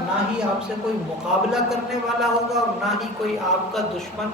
نہ ہی آپ سے کوئی مقابلہ کرنے والا ہوگا اور نہ ہی کوئی آپ کا دشمن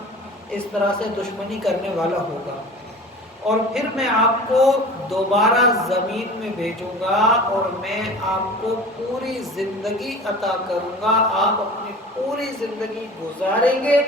اس طرح سے دشمنی کرنے والا ہوگا، اور پھر میں آپ کو دوبارہ زمین میں بھیجوں گا اور میں آپ کو پوری زندگی عطا کروں گا، آپ اپنی پوری زندگی گزاریں گے،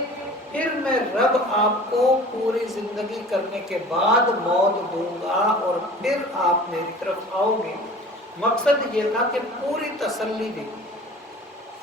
پھر میں رب آپ کو پوری زندگی کرنے کے بعد موت دوں گا اور پھر آپ میری طرف آؤ گے۔ مقصد یہ تھا کہ پوری تسلی دے،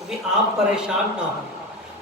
ابھی آپ پریشان نہ ہوں،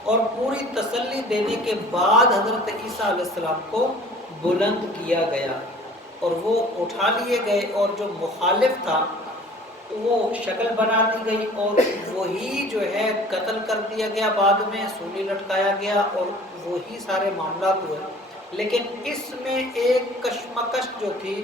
اور پوری تسلی دینے کے بعد حضرت عیسیٰ علیہ السلام کو بلند کیا گیا اور وہ اٹھا لیے گئے، اور جو مخالف تھا وہ شکل بنا دی گئی اور وہی جو ہے قتل کر دیا گیا، بعد میں سولی لٹکایا گیا اور وہی سارے معاملات ہوئے۔ لیکن اس میں ایک کشمکش جو تھی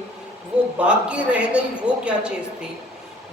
وہ باقی رہ گئی، وہ کیا چیز تھی؟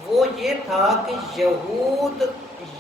وہ یہ تھا کہ یہود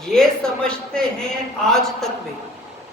یہ سمجھتے ہیں آج تک بھی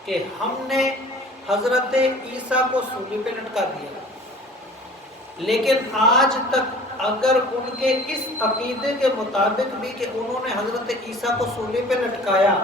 کہ ہم نے حضرت عیسیٰ کو سولی پہ لٹکا دیا، لیکن آج تک اگر ان کے اس عقیدے کے مطابق بھی کہ انہوں نے حضرت عیسیٰ کو سولی پہ لٹکایا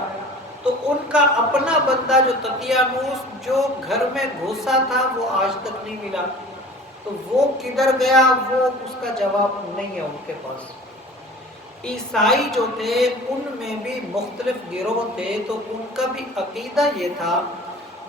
تو ان کا اپنا بندہ جو تطیانوس جو گھر میں گھسا تھا وہ آج تک نہیں ملا، تو وہ کدھر گیا؟ وہ اس کا جواب نہیں ہے ان کے پاس۔ عیسائی جو تھے ان میں بھی مختلف گروہ تھے، تو ان کا بھی عقیدہ یہ تھا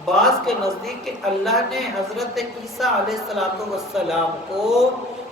بعض کے نزدیک کہ اللہ نے حضرت عیسیٰ علیہ السلام کو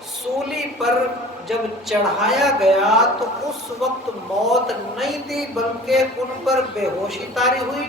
سولی پر جب چڑھایا گیا تو اس وقت موت نہیں دی بلکہ ان پر بے ہوشی طاری ہوئی۔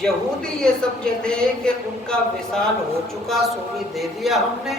یہودی یہ سمجھے تھے کہ ان کا وصال ہو چکا، سولی دے دیا ہم نے،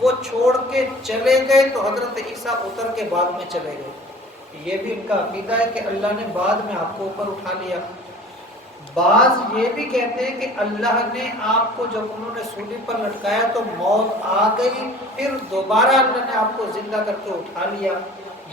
وہ چھوڑ کے چلے گئے تو حضرت عیسیٰ اتر کے بعد میں چلے گئے۔ یہ بھی ان کا عقیدہ ہے کہ اللہ نے بعد میں آپ کو اوپر اٹھا لیا۔ بعض یہ بھی کہتے ہیں کہ اللہ نے آپ کو جب انہوں نے سولی پر لٹکایا تو موت آ گئی، پھر دوبارہ اللہ نے آپ کو زندہ کر کے اٹھا لیا۔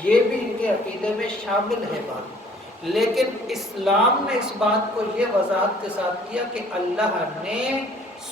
یہ بھی ان کے عقیدے میں شامل ہے بات، لیکن اسلام نے اس بات کو یہ وضاحت کے ساتھ کیا کہ اللہ نے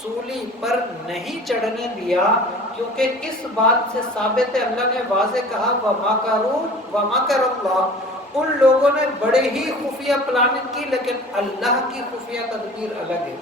سولی پر نہیں چڑھنے دیا، کیونکہ اس بات سے ثابت ہے، اللہ نے واضح کہا وَمَكَرَ اللَّهُ، ان لوگوں نے بڑے ہی خفیہ پلاننگ کی، لیکن اللہ کی خفیہ تدبیر الگ ہے۔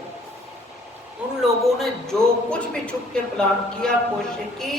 ان لوگوں نے جو کچھ بھی چھپ کے پلان کیا، کوشش کی،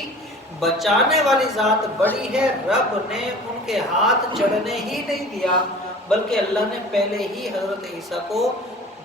بچانے والی ذات بڑی ہے، رب نے ان کے ہاتھ چڑھنے ہی نہیں دیا، بلکہ اللہ نے پہلے ہی حضرت عیسیٰ کو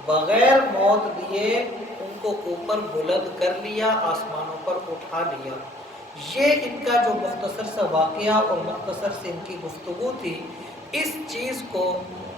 بغیر موت دیے ان کو اوپر بلند کر لیا، آسمانوں پر اٹھا لیا۔ یہ ان کا جو مختصر سا واقعہ اور مختصر سے ان کی گفتگو تھی، اس چیز کو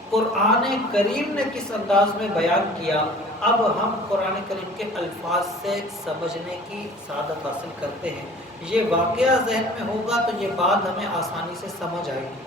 قرآن کریم نے کس انداز میں بیان کیا، اب ہم قرآن کریم کے الفاظ سے سمجھنے کی سعادت حاصل کرتے ہیں۔ یہ واقعہ ذہن میں ہوگا تو یہ بات ہمیں آسانی سے سمجھ آئے گی۔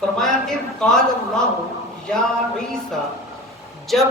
فرمایا اذ قال اللہ یا عیسیٰ، جب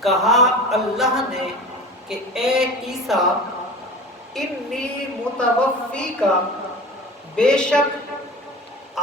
کہا اللہ نے کہ اے عیسیٰ، انی متوفی کا، بے شک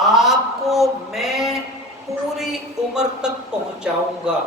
آپ کو میں پوری عمر تک پہنچاؤں گا۔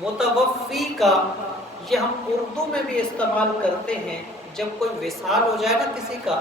متوفی کا یہ ہم اردو میں بھی استعمال کرتے ہیں، جب کوئی وصال ہو جائے نا کسی کا،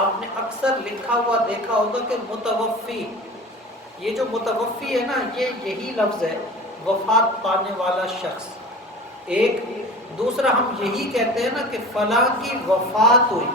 آپ نے اکثر لکھا ہوا دیکھا ہوگا کہ متوفی، یہ جو متوفی ہے نا یہی لفظ ہے وفات پانے والا شخص۔ ایک دوسرا ہم یہی کہتے ہیں نا کہ فلاں کی وفات ہوئی،